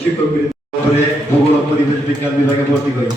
শিক্ষক করে ভূগোল ও পরিবেশ বিজ্ঞান বিভাগে ভর্তি করি।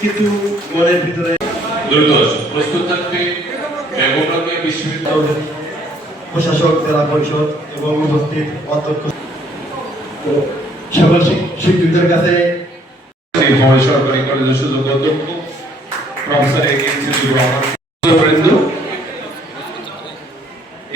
কিছু মনের ভিতরে দ্রুত প্রস্তুত থাকতে বেগমরোকেয়া বিশ্ববিদ্যালয়ের প্রশাসক, জেলা পরিষদ এবং উপস্থিত অধ্যক্ষ সকল শিক্ষকদের কাছে সরকারি কলেজের সুযোগ্য অধ্যক্ষ প্রফেসর এ.কে.এম. সিদ্দিকুর রহমান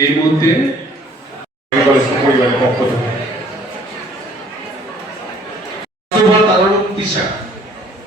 এই মুহূর্তে পরিবারের পক্ষ থেকে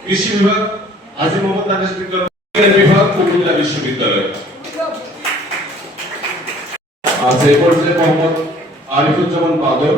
কৃষি বিভাগ হাজী মোহাম্মদ নাফিস বিভাগ কুমিল্লা বিশ্ববিদ্যালয় আছে এই পর্যায়ে মোহাম্মদ আরিফুজ্জামান বাদল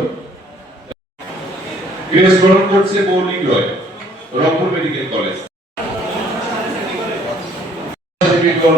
গ্রেস গ্রহণ করছে মৌলিক রয় রংপুর মেডিকেল কলেজ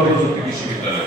প্রযুক্তি বিশ্ববিদ্যালয়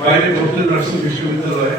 বাইরে ভর্তি নার্সিং বিশ্ববিদ্যালয়ে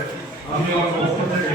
আমি আমার পক্ষ থেকে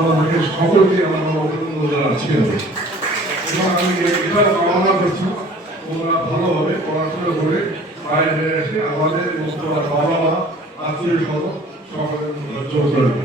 আমাকে সকলকে আমার অভিনন্দন জানাচ্ছি এবং আমি এটা কামনা করছি তোমরা ভালোভাবে পড়াশোনা করে বাইরে এসে আমাদের বাবা মা আত্মীয় সহ সকলের জোর করবে।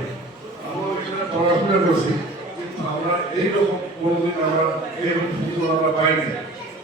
আমরা এখানে পড়াশোনা করছি কিন্তু আমরা এইরকম কোনোদিন আমরা এইরকম সুযোগ আমরা পাইনি।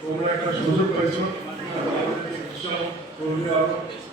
তোমরা একটা সুযোগ পাইছ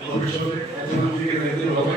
ভবিষ্যতে অর্থনীতিকে নিতে হবে।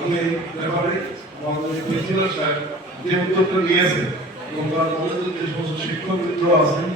আমি এই ব্যাপারে আমাদের প্রিন্সিপাল সাহেব যে উদ্যোগটা নিয়েছে এবং তার মধ্যে যে সমস্ত শিক্ষকবৃন্দ আছেন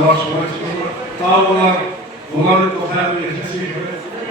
আমার সময় ছিল না, তাও ওনাদের কথায় আমি এসেছি।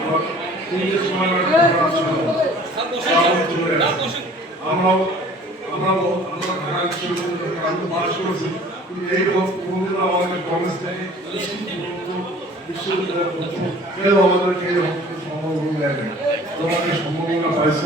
আমার তিনটের সময় আমরাও ঢাকা বিশ্ববিদ্যালয়ে আমি পাশ করেছি কিন্তু এইরকম কোনোদিন আমাদের কলেজ থেকে বিশ্ববিদ্যালয় কেউ আমাদেরকে সম্ভাবনা দেয় না। তোমাকে সম্ভাবনা পাইছ,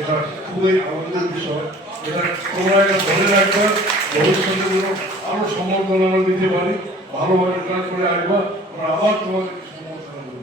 এটা খুবই আনন্দের বিষয়। এটা তোমরা এটা ধরে রাখবে, ভবিষ্যতে যেন আরো সম্ভাবনা আমরা দিতে পারি, ভালোভাবে কাজ করে আসবা, আমরা আবার তোমাদের সম্ভাবনা দেবো।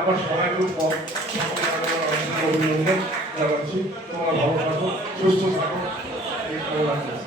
আবার সবাইকে অভিনন্দন জানাচ্ছি। তোমরা ভালো থাকো, সুস্থ থাকো, এই কামনা করছি।